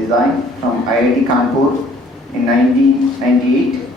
Design from IIT Kanpur in 1998.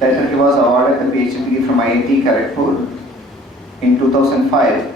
Later he was awarded the PhD degree from IIT Kharagpur in 2005.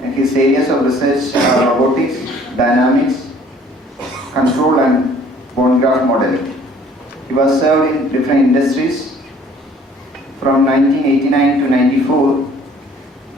And his areas of research are robotics, dynamics, control and bone graft modeling. He was served in different industries from 1989 to 94,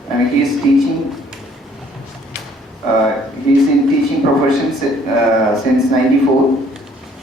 and he is teaching. He is in teaching profession since 94,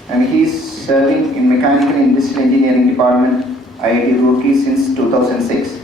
and he is serving in Mechanical and Industrial Engineering Department, IIT Roorkee since 2006.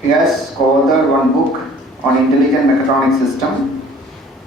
He has co-authored one book on intelligent mechatronic system,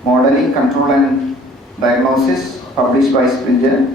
modeling, control and diagnosis, published by Springer,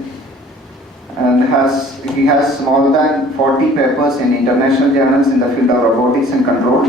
and he has more than 40 papers in international journals in the field of robotics and control.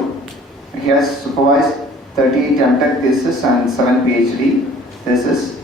He has supervised 38 MTech theses and 7 PhD theses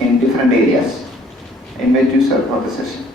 in different areas. I invite you, sir, for the session.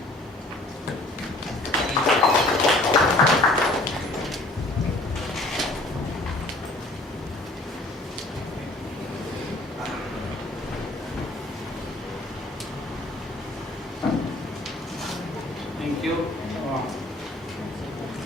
Thank you,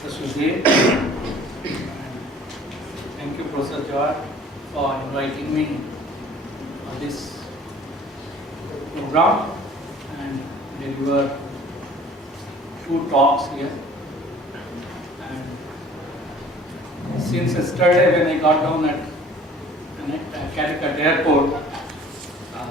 Mr. Sudhir. Thank you, Professor George, for inviting me on this program and deliver 2 talks here. And since yesterday when I got down at Calicut Airport,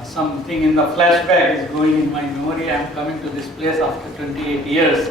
something in the flashback is going in my memory. I am coming to this place after 28 years.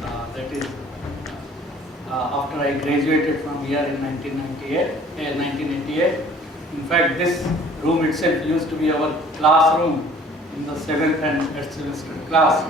That is after I graduated from here in 1988. In fact, this room itself used to be our classroom in the 7th and 8th semester class.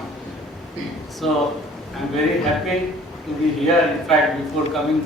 So I am very happy to be here. In fact, before coming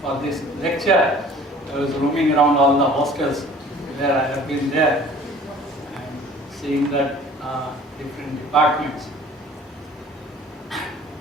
for this lecture, I was roaming around all the hostels where I have been there and seeing that different departments.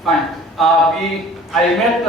Fine. I met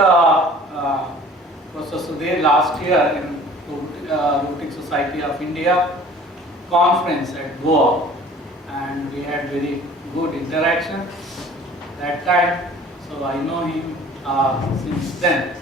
Professor Sudhir last year in Robotics Society of India conference at Goa, and we had very good interaction that time. So I know him since then.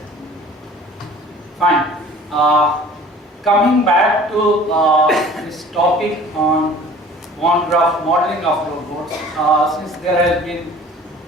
Fine. Coming back to this topic on bone graft modeling of robots, since there has been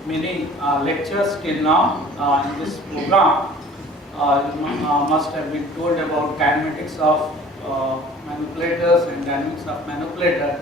many lectures till now in this program, you must have been told about kinematics of manipulators and dynamics of manipulator.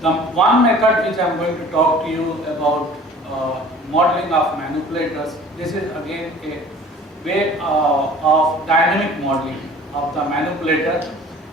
The one method which I am going to talk to you about modeling of manipulators, this is again a way of dynamic modeling of the manipulator,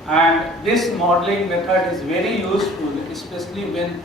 and this modeling method is very useful, especially when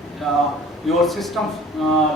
your systems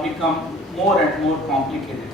become more and more complicated.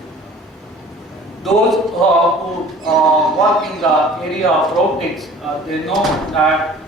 Those who work in the area of robotics, they know that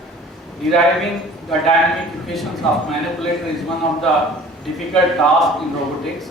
deriving the dynamic equations of manipulator is one of the difficult tasks in robotics.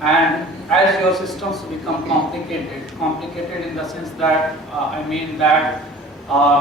And as your systems become complicated in the sense that I mean that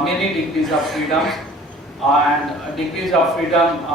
many degrees of freedom and degrees of freedom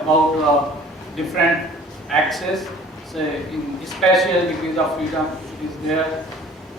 about different axes, say in spatial degrees of freedom is there.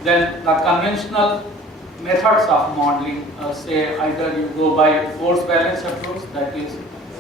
Then the conventional methods of modeling, say either you go by force balance approach, that is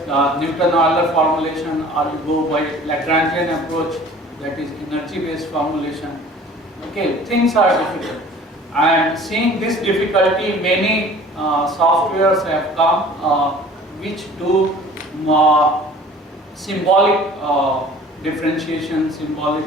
Newton-Euler formulation, or you go by Lagrangian approach, that is energy based formulation. Okay, things are difficult, and seeing this difficulty, many softwares have come which do symbolic differentiation, symbolic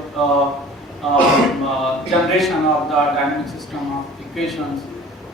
generation of the dynamic system of equations,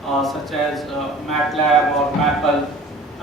such as MATLAB or Maple.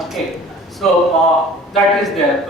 Okay, so that is there.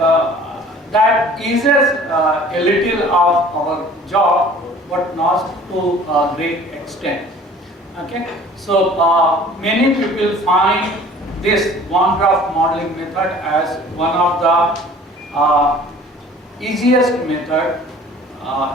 That eases a little of our job, but not to a great extent. Okay, so many people find this bone graft modeling method as one of the easiest method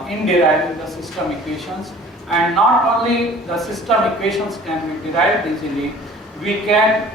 in deriving the system equations. And not only the system equations can be derived easily, we can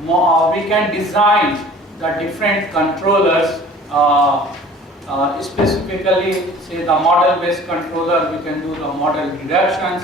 we can design the different controllers, specifically say the model based controller, we can do the model reductions,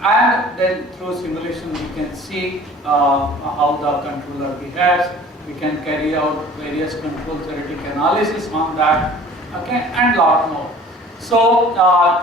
and then through simulation we can see how the controller behaves. We can carry out various control theoretic analysis on that, okay, and lot more. So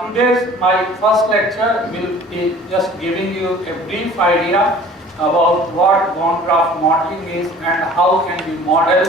today's my first lecture will be just giving you a brief idea about what bone graft modeling is and how can we model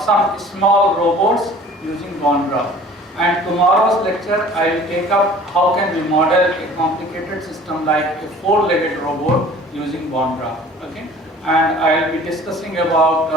some small robots using bone graft. And tomorrow's lecture I will take up how can we model a complicated system like a four-legged robot using bone graft. Okay, and I will be discussing about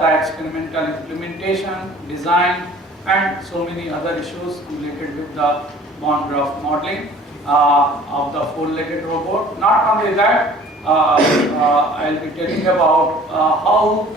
the experimental implementation, design, and so many other issues related with the bone graft modeling of the four-legged robot. Not only that, I will be telling about how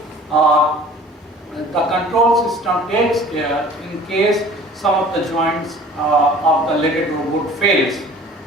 the control system takes care in case some of the joints of the legged robot fails.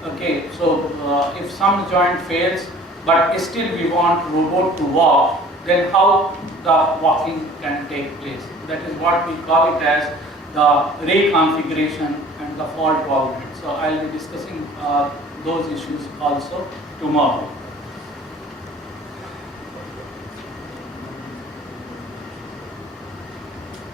Okay, so if some joint fails, but still we want robot to walk, then how the walking can take place. That is what we call it as the reconfiguration and the fault tolerance. So I will be discussing those issues also tomorrow.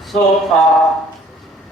So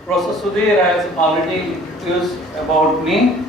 Professor Sudhir has already introduced about me.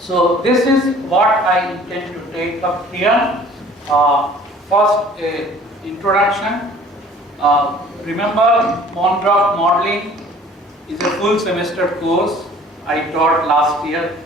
So this is what I intend to take up here. First, introduction. Remember, bone graft modeling is a full semester course I taught last year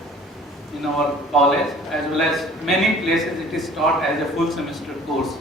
in our college, as well as many places it is taught as a full semester course.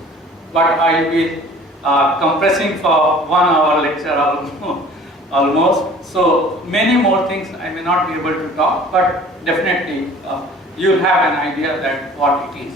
But I will be compressing for 1 hour lecture almost. So many more things I may not be able to talk, but definitely you'll have an idea that what it is.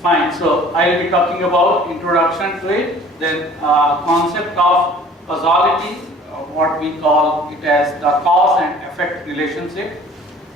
Fine, so I will be talking about introduction to it, then concept of causality, what we call it as the cause and effect relationship,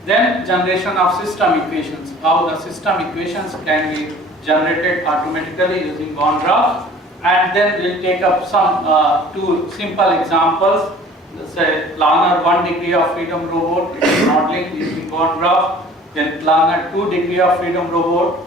then generation of system equations, how the system equations can be generated automatically using bone graft, and then we'll take up some two simple examples. Let's say planar 1 degree of freedom robot modeling using bone graft, then planar 2 degree of freedom robot,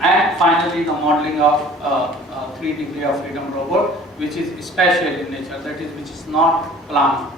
and finally the modeling of 3 degree of freedom robot, which is spatial in nature, that is which is not planar.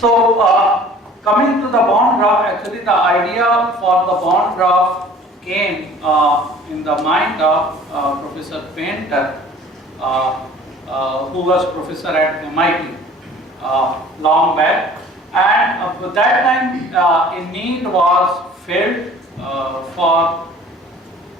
So coming to the bone graft, actually the idea for the bone graft came in the mind of Professor Painter, who was professor at MIT long back, and at that time a need was felt for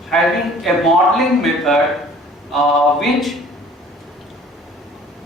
having a modeling method which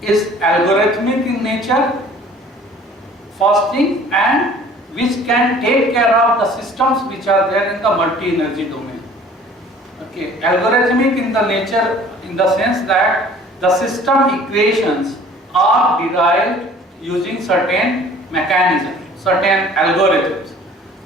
is algorithmic in nature, first thing, and which can take care of the systems which are there in the multi-energy domain. Okay, algorithmic in the nature, in the sense that the system equations are derived using certain mechanisms, certain algorithms.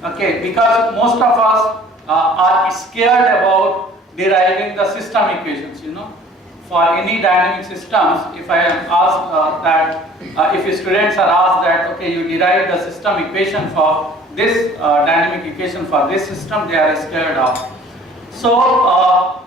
Okay, because most of us are scared about deriving the system equations, you know. For any dynamic systems, if I am asked if students are asked that, okay, you derive the system equation for this dynamic equation for this system, they are scared of. So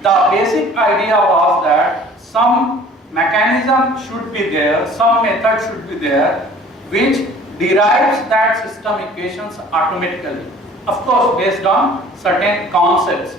the basic idea was that some mechanism should be there, some method should be there, which derives that system equations automatically. Of course, based on certain concepts.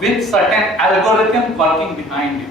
With certain algorithm working behind it.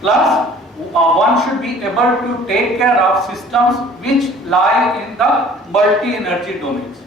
Plus, one should be able to take care of systems which lie in the multi-energy domains.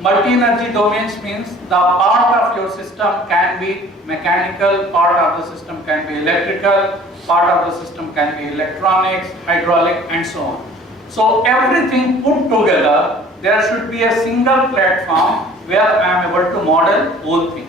Multi-energy domains means the part of your system can be mechanical, part of the system can be electrical, part of the system can be electronics, hydraulic, and so on. So everything put together, there should be a single platform where I am able to model whole thing.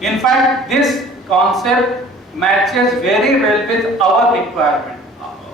In fact, this concept matches very well with our requirement.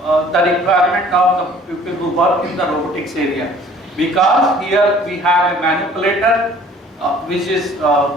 the requirement of the people who work in the robotics area, because here we have a manipulator which is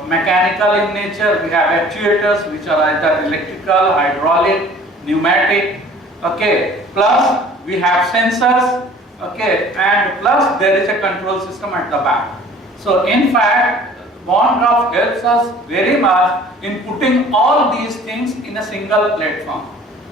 mechanical in nature. We have actuators which are either electrical, hydraulic, pneumatic, okay, plus we have sensors, okay, and plus there is a control system at the back. So in fact, Von Graph helps us very much in putting all these things in a single platform.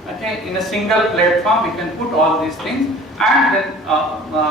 Okay, in a single platform we can put all these things, and then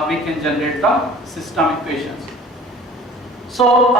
we can generate the system equations. So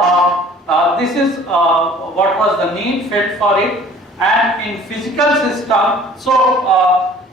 this is what was the need felt for it. And in physical system, so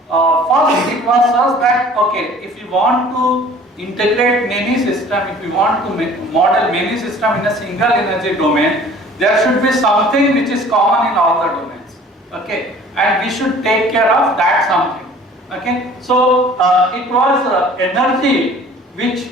first it was such that, okay, if you want to integrate many system, if you want to model many system in a single energy domain, there should be something which is common in all the domains, okay, and we should take care of that something, okay. So it was energy which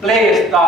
plays the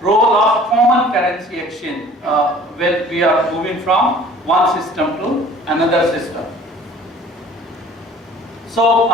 role of common currency exchange when we are moving from one system to another system. So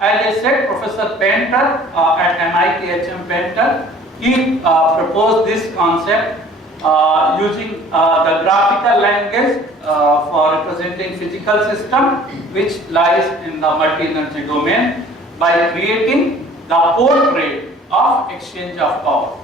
as I said, Professor Painter at MIT HM Painter, he proposed this concept using the graphical language for representing physical system which lies in the multi-energy domain by creating the portrait of exchange of power.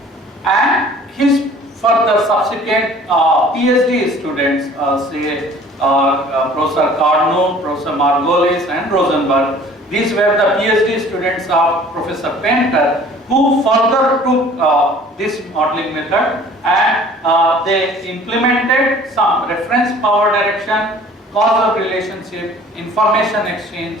And his further subsequent PhD students, say Professor Carnot, Professor Margolis and Rosenberg, these were the PhD students of Professor Painter, who further took this modeling method and they implemented some reference power direction, causal relationship, information exchange,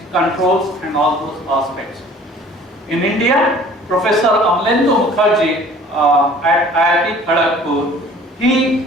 controls and all those aspects. In India, Professor Amlendu Mukherjee at IIT Kharagpur, he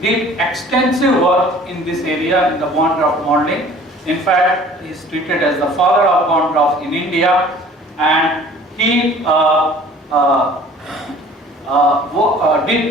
did extensive work in this area in the Von Graph modeling. In fact, he is treated as the father of Von Graph in India, and he did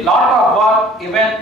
lot of work. Even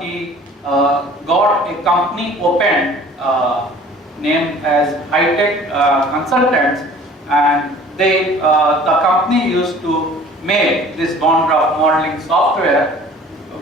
he got a company opened named as High-Tech Consultants, and they the company used to make this Von Graph modeling software.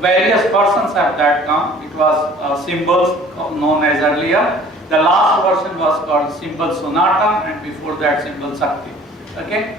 Various persons have that come. It was Symbols known as earlier. The last version was called Symbol Sonata, and before that Symbol Shakti. Okay,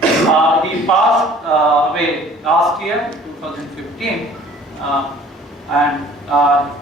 he passed away last year, 2015, and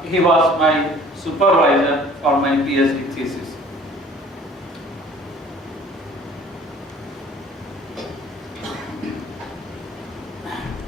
he was my supervisor for my PhD thesis.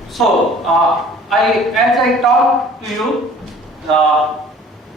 So, as I talked to you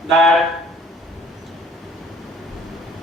that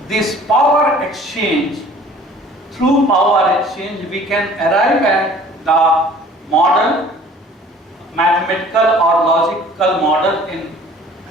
this power exchange, through power exchange we can arrive at the model, mathematical or logical model in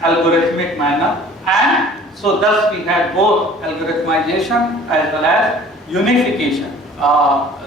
algorithmic manner, and so thus we have both algorithmization as well as unification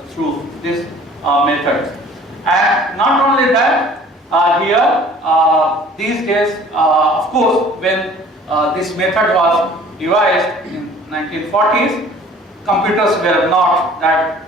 through this methods. And not only that, here these days, of course, when this method was devised in 1940s, computers were not that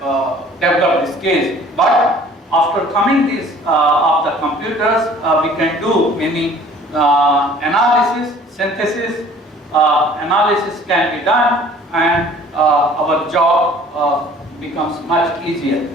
developed this case. But after coming this of the computers, we can do many analysis, synthesis, analysis can be done, and our job becomes much easier.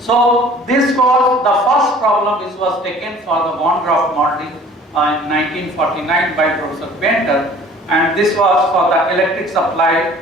So this was the first problem which was taken for the Von Graph modeling in 1949 by Professor Painter, and this was for the electric supply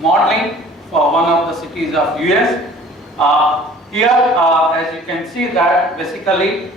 modeling for one of the cities of US. Here, as you can see that basically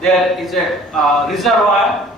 there is a reservoir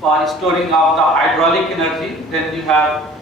for storing of the hydraulic energy. Then you have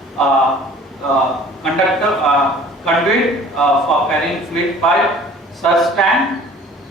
conduit for carrying fluid pipe, surge tank,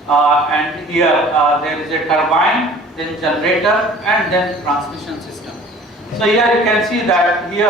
and here there is a turbine, then generator, and then transmission system. So here you can see that here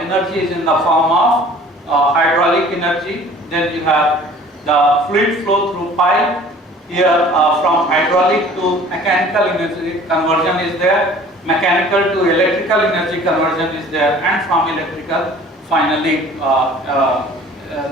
energy is in the form of hydraulic energy. Then you have the fluid flow through pipe. Here from hydraulic to mechanical energy conversion is there. mechanical to electrical energy conversion is there, and from electrical finally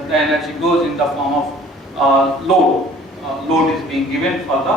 the energy goes in the form of load. Load is being given for the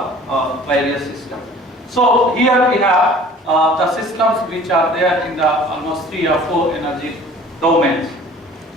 various systems. So here we have the systems which are there in the almost 3 or 4 energy domains.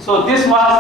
So this was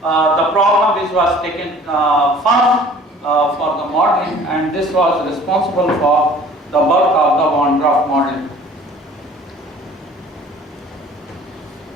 the problem which was taken first for the modeling, and this was responsible for the birth of the Von Graaff model.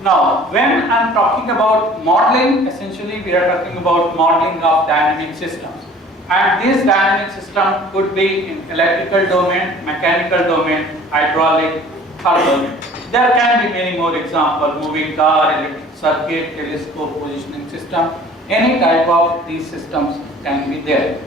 Now, when I am talking about modeling, essentially we are talking about modeling of dynamic systems. And this dynamic system could be in electrical domain, mechanical domain, hydraulic, thermal. There can be many more examples: moving car, electric circuit, telescope, positioning system. Any type of these systems can be there.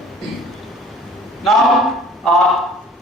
Now,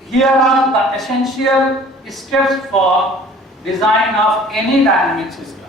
here are the essential steps for design of any dynamic system.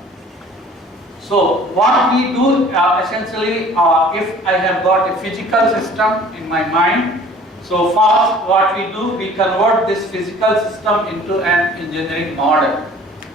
So what we do essentially, if I have got a physical system in my mind, so first what we do, we convert this physical system into an engineering model.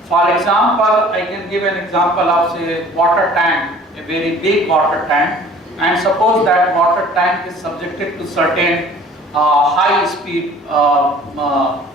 For example, I can give an example of, say, water tank, a very big water tank, and suppose that water tank is subjected to certain high speed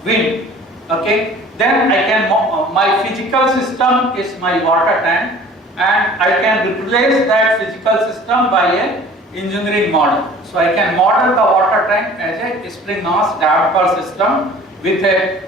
wind. Okay, then I can my physical system is my water tank, and I can replace that physical system by an engineering model. So I can model the water tank as a spring mass damper system with a,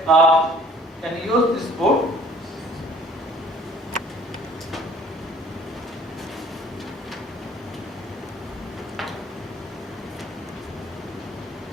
can you use this board?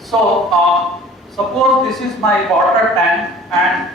So suppose this is my water tank and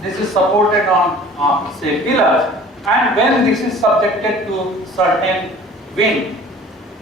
this is supported on say pillars, and when this is subjected to certain wind,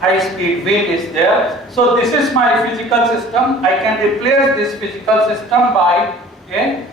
high speed wind is there. So this is my physical system. I can replace this physical system by a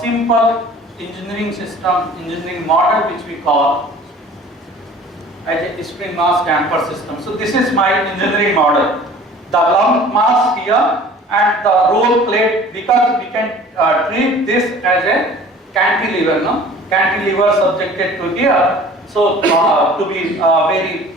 simple engineering system, engineering model, which we call as a spring mass damper system. So this is my engineering model. The lump mass here and the roll plate, because we can treat this as a cantilever, no? Cantilever subjected to here. So to be very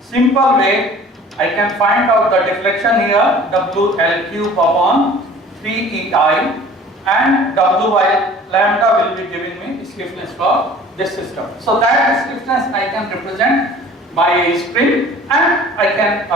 simple way, I can find out the deflection here, WL cube upon 3EI, and WY lambda will be giving me stiffness for this system. So that stiffness I can represent by a spring, and I can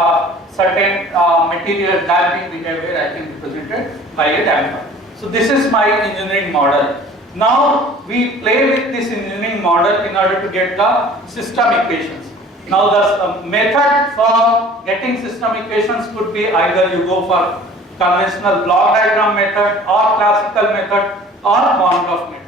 certain material damping behavior I can represent it by a damper. So this is my engineering model. Now we play with this engineering model in order to get the system equations. Now the method for getting system equations could be either you go for conventional block diagram method or classical method or Von Graaff method.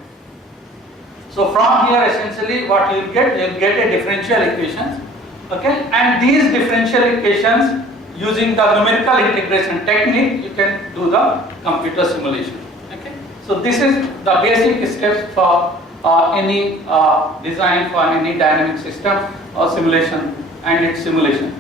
So from here essentially what you will get a differential equations, okay, and these differential equations using the numerical integration technique you can do the computer simulation. Okay, so this is the basic steps for any design for any dynamic system or simulation and its simulation.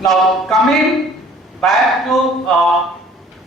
Now coming back to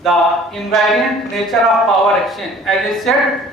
the invariant nature of power exchange, as I said,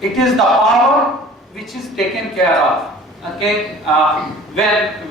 it is the power which is taken care of. Okay,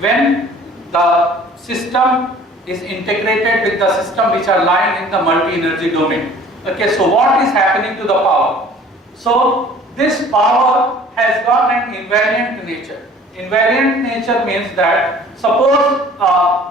when the system is integrated with the system which are lying in the multi-energy domain. Okay, so what is happening to the power? So this power has got an invariant nature. Invariant nature means that suppose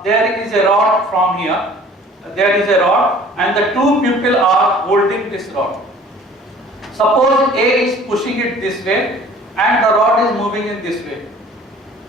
there is a rod from here, there is a rod and the two people are holding this rod. Suppose A is pushing it this way and the rod is moving in this way.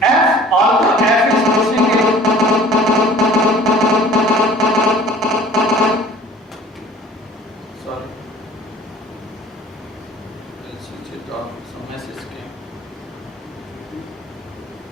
F is pushing it. Sorry. I'll switch it off. Some message came.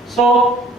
So,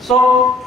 So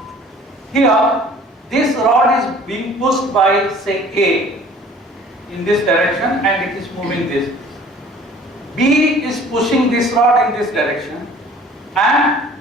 here this rod is being pushed by say A in this direction and it is moving this. B is pushing this rod in this direction and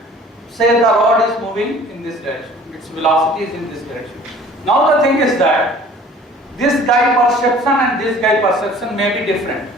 say the rod is moving in this direction. Its velocity is in this direction. Now the thing is that this guy perception and this guy perception may be different.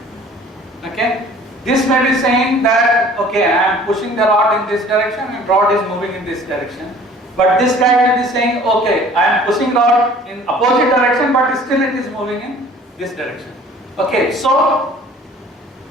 Okay, this may be saying that okay, I am pushing the rod in this direction and rod is moving in this direction. But this guy will be saying, okay, I am pushing rod in opposite direction, but still it is moving in this direction. Okay, so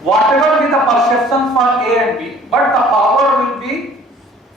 whatever be the perception for A and B, but the power will be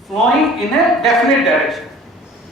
flowing in a definite direction.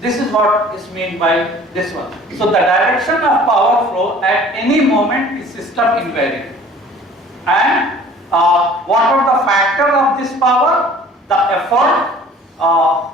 This is what is meant by this one. So the direction of power flow at any moment is system invariant. And what are the factor of this power? The effort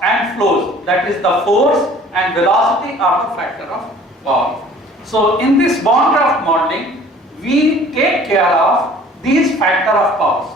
and flows, that is the force and velocity are the factor of power. So in this bond draft modeling, we take care of these factor of powers.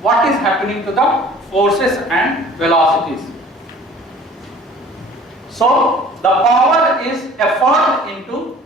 What is happening to the forces and velocities? So the power is effort into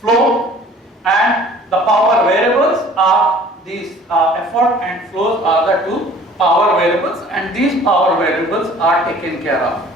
flow, and the power variables are these effort and flows are the two power variables, and these power variables are taken care of.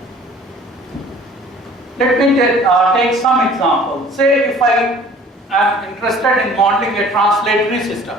Let me take some example. Say if I am interested in modeling a translatory system,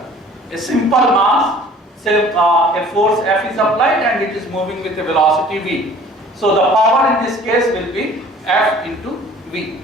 a simple mass, say a force F is applied and it is moving with a velocity V. So the power in this case will be F into V.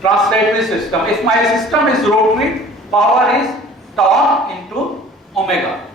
Translatory system. If my system is rotary, power is torque into omega.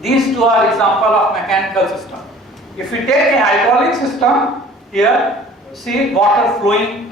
These two are example of mechanical system. If we take a hydraulic system, here see water flowing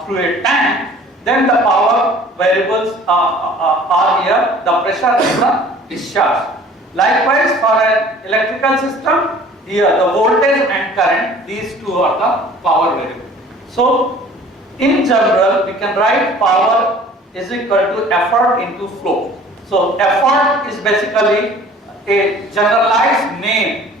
through a tank, then the power variables are here, the pressure and the discharge. Likewise for an electrical system, here the voltage and current, these two are the power variables. So in general we can write power is equal to effort into flow. So effort is basically a generalized name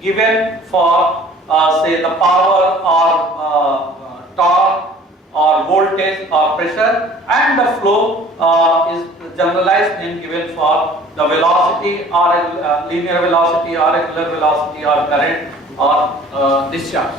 given for say the power or torque or voltage or pressure, and the flow is generalized name given for the velocity or a linear velocity or angular velocity or current or discharge.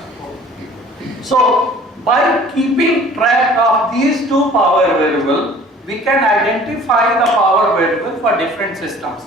So by keeping track of these two power variables, we can identify the power variable for different systems.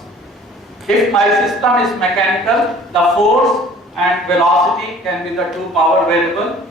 If my system is mechanical, the force and velocity can be the two power variable,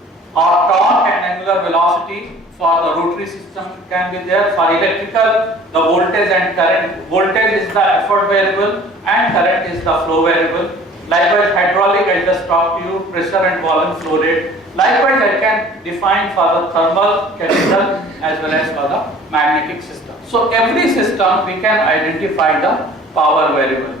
or torque and angular velocity for the rotary system can be there. For electrical, the voltage and current. Voltage is the effort variable and current is the flow variable. Likewise hydraulic, I just talked to you, pressure and volume flow rate. Likewise I can define for the thermal, chemical as well as for the magnetic system. So every system we can identify the power variable.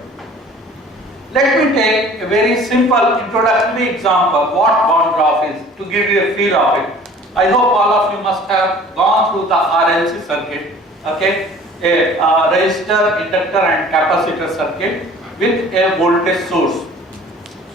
Let me take a very simple introductory example what bond graph is, to give you a feel of it. I hope all of you must have gone through the RLC circuit, okay, a resistor, inductor and capacitor circuit with a voltage source.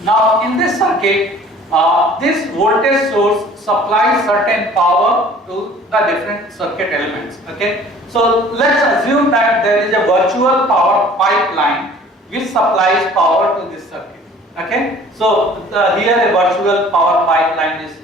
Now in this circuit, this voltage source supplies certain power to the different circuit elements. Okay, so let's assume that there is a virtual power pipeline which supplies power to this circuit. Okay, so here a virtual power pipeline is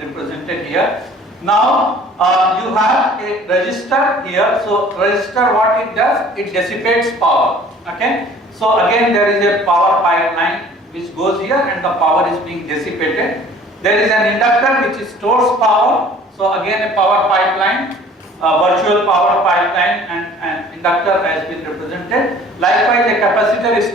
represented here. Now you have a resistor here. So resistor, what it does, it dissipates power. Okay, so again there is a power pipeline which goes here and the power is being dissipated. There is an inductor which stores power. So again a power pipeline, virtual power pipeline, and inductor has been represented. Likewise a capacitor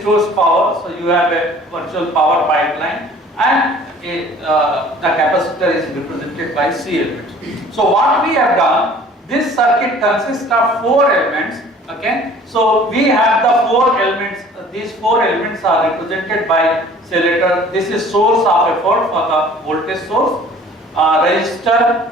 stores power. So you have a virtual power pipeline, and the capacitor is represented by C element. So what we have done, this circuit consists of 4 elements. Okay, so we have the 4 elements. These 4 elements are represented by, say later, this is source of effort for the voltage source, resistor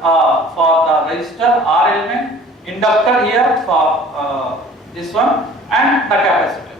for the resistor R element, inductor here for this one, and the capacitor.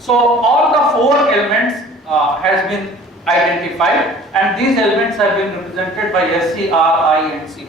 So all the 4 elements has been identified, and these elements have been represented by S, C, R, I and C.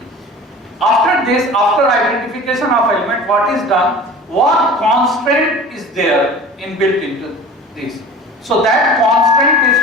After this, after identification of element, what is done? What constraint is there inbuilt into this? So that constraint is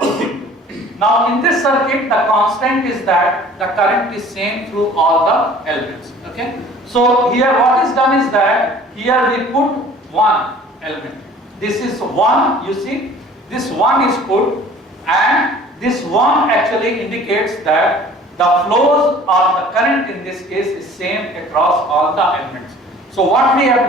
put into. Now in this circuit, the constant is that the current is same through all the elements. Okay. So here what is done is that here we put one element. This is one. You see, this one is put, and this one actually indicates that the flows or the current in this case is same across all the elements. So what we have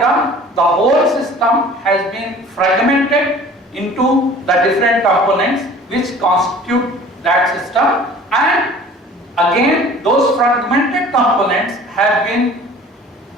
done, the whole system has been fragmented into the different components which constitute that system, and again those fragmented components have been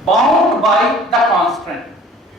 bound by the constant,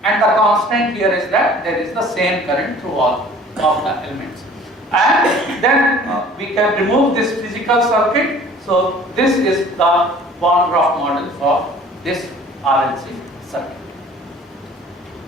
and the constant here is that there is the same current through all of the elements. And then we can remove this physical circuit. So this is the bond graph model for this RLC circuit.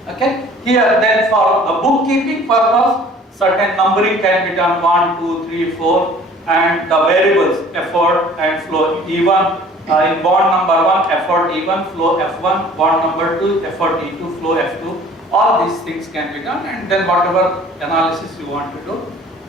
Okay. Here then for the bookkeeping purpose, certain numbering can be done 1, 2, 3, 4, and the variables effort and flow E1 in bond number 1 effort E1 flow F1, bond number 2 effort E2 flow F2. All these things can be done, and then whatever analysis you want to do,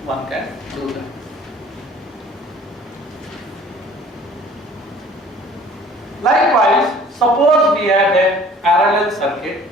one can do that. Likewise, suppose we have a parallel circuit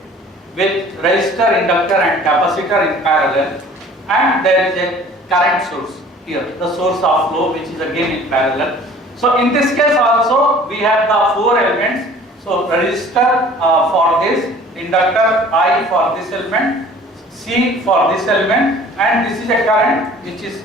with resistor, inductor and capacitor in parallel, and there is a current source here, the source of flow, which is again in parallel. So in this case also we have the four elements. So resistor for this, inductor I for this element, C for this element, and this is a current which is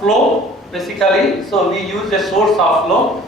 flow basically. So we use a source of flow.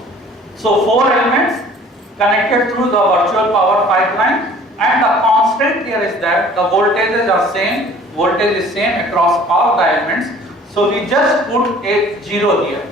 So four elements connected through the virtual power pipeline, and the constant here is that the voltages are same, voltage is same across all the elements. So we just put a 0 here.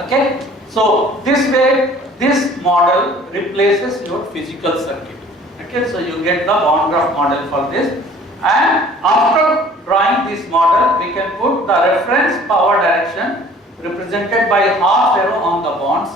Okay. So this way this model replaces your physical circuit. Okay. So you get the bond graph model for this, and after drawing this model we can put the reference power direction represented by half arrow on the bonds.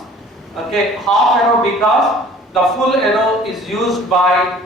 Okay, half arrow because the full arrow is used by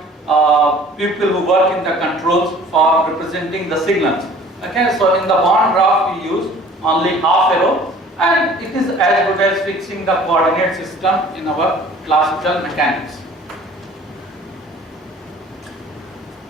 people who work in the controls for representing the signals. Okay, so in the bond graph we use only half arrow, and it is as good as fixing the coordinate system in our classical mechanics.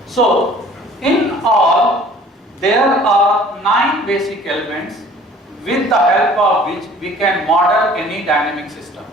So in all there are 9 basic elements with the help of which we can model any dynamic system.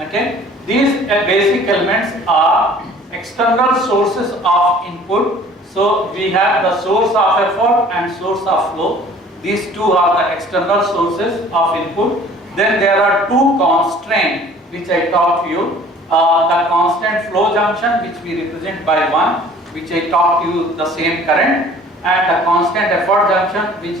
Okay, these basic elements are external sources of input. So we have the source of effort and source of flow. These two are the external sources of input. Then there are two constraints which I taught you. The constant flow junction, which we represent by 1, which I taught you the same current, and the constant effort junction, which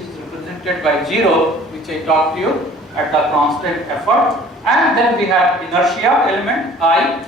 is represented by 0, which I taught you at the constant effort. And then we have inertia element I.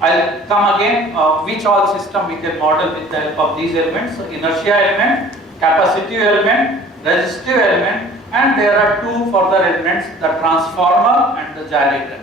I'll come again which all system we can model with the help of these elements. So inertia element, capacitive element, resistive element, and there are two further elements, the transformer and the gyrator.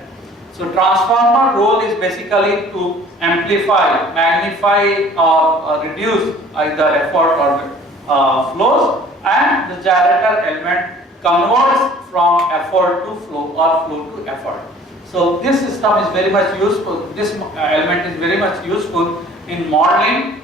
So transformer role is basically to amplify, magnify or reduce either effort or flows, and the gyrator element converts from effort to flow or flow to effort. So this system is very much useful, this element is very much useful in modeling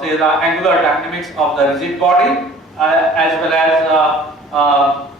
say the angular dynamics of the rigid body as well as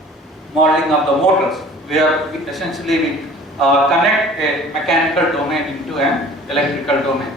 modeling of the motors, where we essentially connect a mechanical domain into an electrical domain.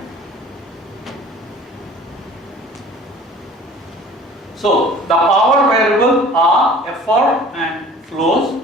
So the power variable are effort and flows.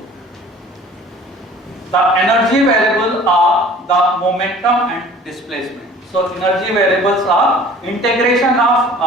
The energy variable are the momentum and displacement. So energy variables are integration of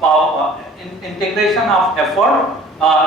power, integration of effort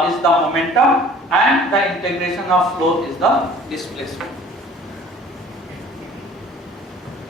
is the momentum, and the integration of flow is the displacement.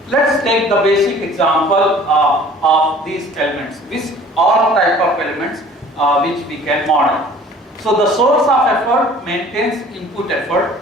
Let's take the basic example of these elements, which all type of elements which we can model. So the source of effort maintains input effort.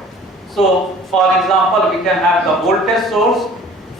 So for example, we can have the voltage source,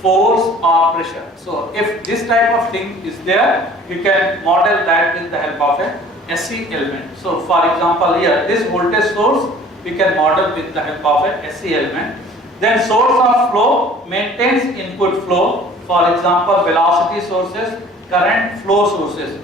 force or pressure. So if this type of thing is there, you can model that with the help of a SE element. So for example here, this voltage source we can model with the help of a SE element. Then source of flow maintains input flow. For example, velocity sources, current flow sources.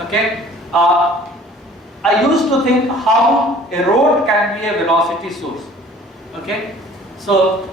Okay. I used to think how a road can be a velocity source. Okay. So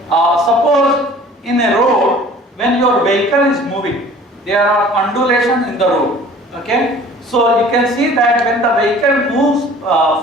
suppose in a road, when your vehicle is moving, there are undulations in the road. Okay. So you can see that when the vehicle moves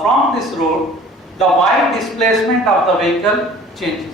from this road, the y displacement of the vehicle changes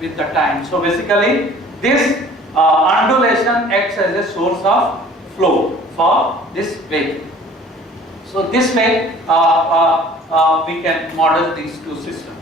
with the time. So basically, this undulation acts as a source of flow for this vehicle. So this way we can model these two systems.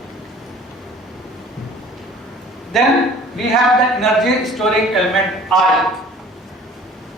Then we have the energy storing element I.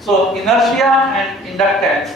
So inertia and inductance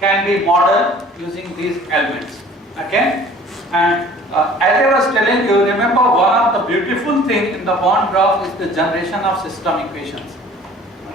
can be modeled using these elements. Okay, and as I was telling you, remember one of the beautiful thing in the bond graph is the generation of system equations.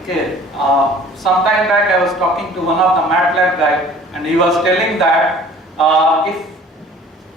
Okay, sometime back I was talking to one of the MATLAB guy, and he was telling that if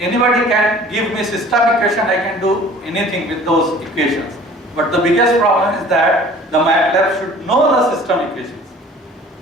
anybody can give me system equation, I can do anything with those equations. But the biggest problem is that the MATLAB should know the system equations.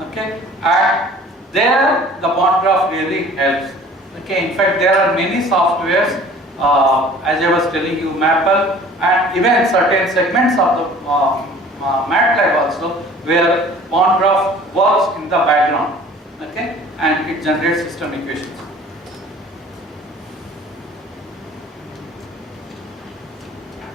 Okay, and there the bond graph really helps. Okay, in fact there are many softwares, as I was telling you, Maple, and even certain segments of the MATLAB also, where bond graph works in the background. Okay, and it generates system equations.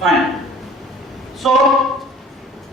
Fine. So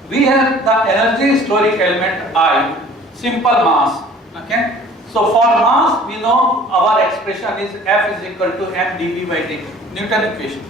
we have the energy storing element I, simple mass. Okay. So for mass, we know our expression is F is equal to m dV by dt, Newton equations.